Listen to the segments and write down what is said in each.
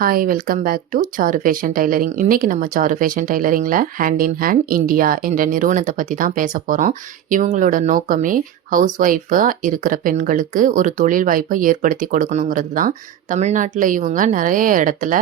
Hi welcome back to Charu fashion tailoring. இன்றைக்கி நம்ம Charu fashion டைலரிங்கில் ஹேண்ட் இன் ஹேண்ட் இந்தியா என்ற நிறுவனத்தை பற்றி தான் பேச போகிறோம். இவங்களோட நோக்கமே ஹவுஸ் ஒய்ஃபாக இருக்கிற பெண்களுக்கு ஒரு தொழில் வாய்ப்பை ஏற்படுத்தி கொடுக்கணுங்கிறது தான். தமிழ்நாட்டில் இவங்க நிறைய இடத்துல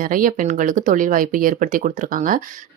நிறைய பெண்களுக்கு தொழில் வாய்ப்பு ஏற்படுத்தி கொடுத்துருக்காங்க.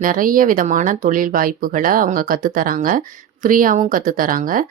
நிறைய விதமான தொழில் வாய்ப்புகளை அவங்க கற்றுத்தராங்க, ஃப்ரீயாகவும் கற்றுத்தராங்க.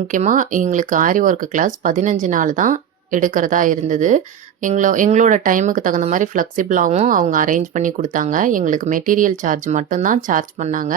முக்கியமாக எங்களுக்கு ஆரி ஒர்க் கிளாஸ் 15 நாள் தான் எடுக்கிறதா இருந்தது. எங்களோட டைமுக்கு தகுந்த மாதிரி ஃப்ளெக்சிபிளாகவும் அவங்க அரேஞ்ச் பண்ணி கொடுத்தாங்க. எங்களுக்கு மெட்டீரியல் சார்ஜ் மட்டும்தான் சார்ஜ் பண்ணாங்க.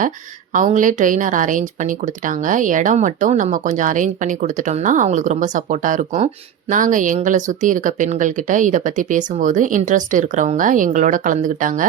அவங்களே ட்ரெயினர் அரேஞ்ச் பண்ணி கொடுத்துட்டாங்க. இடம் மட்டும் நம்ம கொஞ்சம் அரேஞ்ச் பண்ணி கொடுத்துட்டோம்னா அவங்களுக்கு ரொம்ப சப்போர்ட்டாக இருக்கும். நாங்கள் எங்களை சுற்றி இருக்க பெண்கள்கிட்ட இதை பற்றி பேசும்போது இன்ட்ரெஸ்ட் இருக்கிறவங்க எங்களோட கலந்துக்கிட்டாங்க.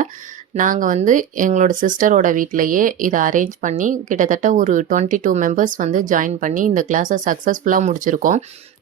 நாங்கள் எங்களோட சிஸ்டரோட வீட்டிலையே இதை அரேஞ்ச் பண்ணி கிட்டத்தட்ட ஒரு 22 மெம்பர்ஸ் ஜாயின் பண்ணி இந்த கிளாஸை சக்ஸஸ்ஃபுல்லாக முடிச்சிருக்கோம்.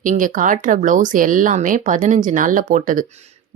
இங்கே காட்டுற ப்ளவுஸ் எல்லாமே 15 நாளில் போட்டது.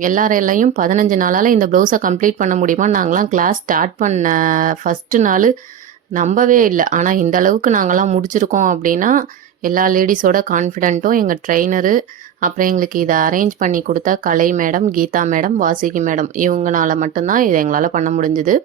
எல்லாரையும் 15 நாளால் இந்த ப்ளவுஸை கம்ப்ளீட் பண்ண முடியுமா? நாங்களாம் கிளாஸ் ஸ்டார்ட் பண்ண ஃபஸ்ட்டு நாள் நம்பவே இல்லை. ஆனால் இந்த அளவுக்கு நாங்களாம் முடிச்சிருக்கோம் அப்படின்னா எல்லா லேடிஸோட கான்ஃபிடென்ட்டும் எங்கள் ட்ரெயினரு, அப்புறம் எங்களுக்கு இதை அரேஞ்ச் பண்ணி கொடுத்த Kalai madam, Geetha madam, Vasuki madam, இவங்களால மட்டும்தான் இதை எங்களால் பண்ண முடிஞ்சுது.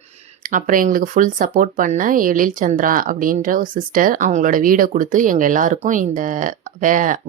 அப்புறம் எங்களுக்கு ஃபுல் சப்போர்ட் பண்ண எழில் சந்திரா அப்படின்ற ஒரு சிஸ்டர் அவங்களோட வீடை கொடுத்து எங்கள் எல்லாருக்கும் இந்த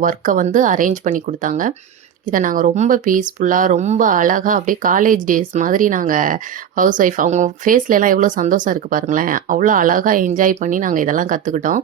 ஒர்க்கை அரேஞ்ச் பண்ணி கொடுத்தாங்க. இதை நாங்கள் ரொம்ப பீஸ்ஃபுல்லாக, ரொம்ப அழகாக, அப்படியே காலேஜ் டேஸ் மாதிரி நாங்கள் ஹவுஸ் ஒய்ஃப் அவங்க ஃபேஸ்லலாம் எவ்வளோ சந்தோஷம் இருக்குது பாருங்களேன். அவ்வளோ அழகாக என்ஜாய் பண்ணி நாங்கள் இதெல்லாம் கற்றுக்கிட்டோம்.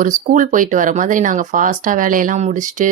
ஒரு ஸ்கூல் போயிட்டு வர மாதிரி நாங்கள் ஃபாஸ்ட்டாக வேலையெல்லாம் முடிச்சுட்டு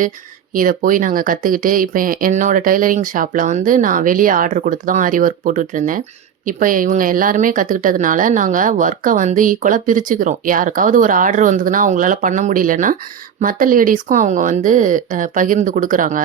இதை போய் நாங்கள் கற்றுக்கிட்டு, இப்போ என்னோடய டெய்லரிங் ஷாப்பில் நான் வெளியே ஆர்டர் கொடுத்து தான் ஆரி ஒர்க் போட்டுட்ருந்தேன். இப்போ இவங்க எல்லாருமே கற்றுக்கிட்டதுனால நாங்கள் ஒர்க்கை ஈக்குவலாக பிரிச்சுக்கிறோம். யாருக்காவது ஒரு ஆர்டர் வந்ததுன்னா அவங்களால பண்ண முடியலன்னா மற்ற லேடிஸ்க்கும் அவங்க பகிர்ந்து கொடுக்குறாங்க.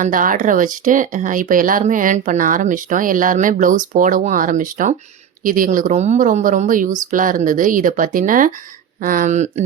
அந்த ஆர்டரை வச்சுட்டு இப்போ எல்லாருமே ஏர்ன் பண்ண ஆரம்பிச்சிட்டோம். எல்லாருமே ப்ளவுஸ் போடவும் ஆரம்பிச்சிட்டோம். இது எங்களுக்கு ரொம்ப ரொம்ப ரொம்ப யூஸ்ஃபுல்லாக இருந்தது. இதை பற்றின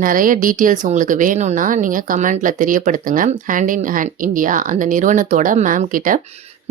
நிறைய டீட்டெயில்ஸ் உங்களுக்கு வேணும்னா நீங்கள் கமெண்ட்டில் தெரியப்படுத்துங்க. ஹேண்ட் இன் ஹேண்ட் இந்தியா அந்த நிறுவனத்தோட மேம் கிட்ட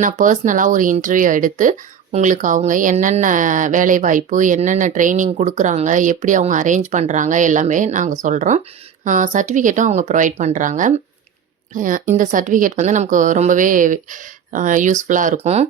நான் பர்சனலாக ஒரு இன்டர்வியூ எடுத்து உங்களுக்கு அவங்க என்னென்ன வேலைவாய்ப்பு, என்னென்ன ட்ரைனிங் கொடுக்குறாங்க, எப்படி அவங்க அரேஞ்ச் பண்ணுறாங்க எல்லாமே நாங்கள் சொல்கிறோம். சர்டிஃபிகேட்டும் அவங்க ப்ரொவைட் பண்ணுறாங்க. இந்த சர்டிஃபிகேட் நமக்கு ரொம்பவே யூஸ்ஃபுல்லாக இருக்கும்.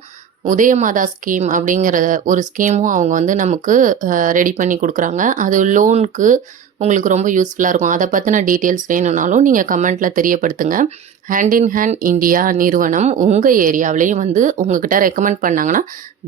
உதயமாதா ஸ்கீம் அப்படிங்கிற ஒரு ஸ்கீமும் அவங்க நமக்கு ரெடி பண்ணி கொடுக்குறாங்க. அது லோனுக்கு உங்களுக்கு ரொம்ப யூஸ்ஃபுல்லாக இருக்கும். அதை பற்றின டீட்டெயில்ஸ் வேணும்னாலும் நீங்கள் கமெண்ட்டில் தெரியப்படுத்துங்க. ஹேண்ட் இன் ஹேண்ட் இந்தியா நிறுவனம் உங்கள் ஏரியாவிலையும் உங்ககிட்ட ரெக்கமெண்ட் பண்ணாங்கன்னா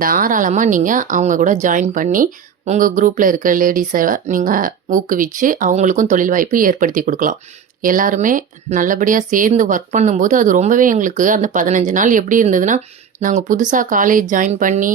தாராளமாக நீங்கள் அவங்க கூட ஜாயின் பண்ணி உங்கள் குரூப்பில் இருக்கிற லேடிஸை நீங்கள் ஊக்குவிச்சு அவங்களுக்கும் தொழில் வாய்ப்பு ஏற்படுத்தி கொடுக்கலாம். எல்லாருமே நல்லபடியாக சேர்ந்து ஒர்க் பண்ணும்போது அது ரொம்பவே எங்களுக்கு அந்த 15 நாள் எப்படி இருந்ததுன்னா, நாங்கள் புதுசாக காலேஜ் ஜாயின் பண்ணி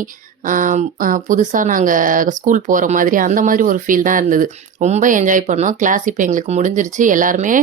புதுசாக நாங்கள் ஸ்கூல் போகிற மாதிரி அந்த மாதிரி ஒரு ஃபீல் தான் இருந்தது. ரொம்ப என்ஜாய் பண்ணோம். கிளாஸ் இப்போ எங்களுக்கு முடிஞ்சிருச்சு. எல்லாருமே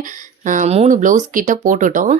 3 ப்ளவுஸ் கிட்ட போட்டுட்டோம்.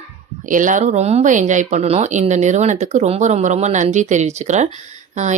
எல்லோரும் ரொம்ப என்ஜாய் பண்ணணும். இந்த நிறுவனத்துக்கு ரொம்ப ரொம்ப ரொம்ப நன்றி தெரிவிச்சுக்கிறேன்.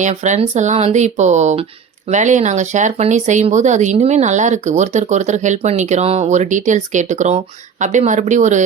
என் ஃப்ரெண்ட்ஸ் எல்லாம் இப்போது வேலையை நாங்கள் ஷேர் பண்ணி செய்யும்போது அது இன்னுமே நல்லா இருக்குது. ஒருத்தருக்கு ஒருத்தர் ஹெல்ப் பண்ணிக்கிறோம், ஒரு டீட்டெயில்ஸ் கேட்டுக்கிறோம். அப்படியே மறுபடியும் ஒரு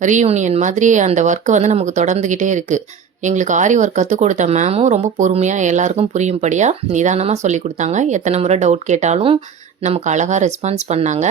ரீயூனியன் மாதிரி அந்த ஒர்க்கு நமக்கு தொடர்ந்துக்கிட்டே இருக்குது. எங்களுக்கு ஆரி ஒர்க் கற்றுக் கொடுத்த மேமும் ரொம்ப பொறுமையாக எல்லாருக்கும் புரியும்படியாக நிதானமாக சொல்லி கொடுத்தாங்க. எத்தனை முறை டவுட் கேட்டாலும் நமக்கு அழகாக ரெஸ்பான்ஸ் பண்ணாங்க.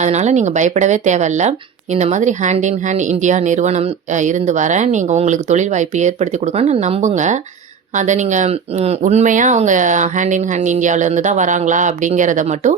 அதனால் நீங்கள் பயப்படவே தேவையில்லை. இந்த மாதிரி ஹேண்ட் இன் ஹேண்ட் இந்தியா நிறுவனம் இருந்து நீங்கள் உங்களுக்கு தொழில் வாய்ப்பு ஏற்படுத்தி கொடுக்கணும்னு நம்புங்க. அதை நீங்கள் உண்மையாக அவங்க ஹேண்ட் இன் ஹேண்ட் இந்தியாவிலேருந்து தான் வராங்களா அப்படிங்கிறத மட்டும்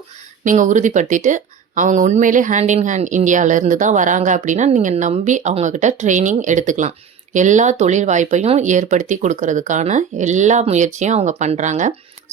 நீங்கள் உறுதிப்படுத்திட்டு அவங்க உண்மையிலே ஹேண்ட் இன் ஹேண்ட் இந்தியாவிலேருந்து தான் வராங்க அப்படின்னா நீங்கள் நம்பி அவங்கக்கிட்ட ட்ரைனிங் எடுத்துக்கலாம். எல்லா தொழில் வாய்ப்பையும் ஏற்படுத்தி கொடுக்கறதுக்கான எல்லா முயற்சியும் அவங்க பண்ணுறாங்க.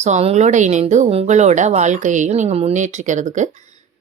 ஸோ அவங்களோட இணைந்து உங்களோட வாழ்க்கையையும் நீங்கள் முன்னேற்றிக்கிறதுக்கு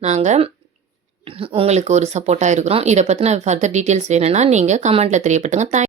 நாங்கள் உங்களுக்கு ஒரு சப்போர்ட்டாக இருக்கிறோம். இதை பற்றின ஃபர்தர் டீட்டெயில்ஸ் வேணும்னா நீங்கள் கமெண்ட்டில் தெரியப்படுத்துங்க.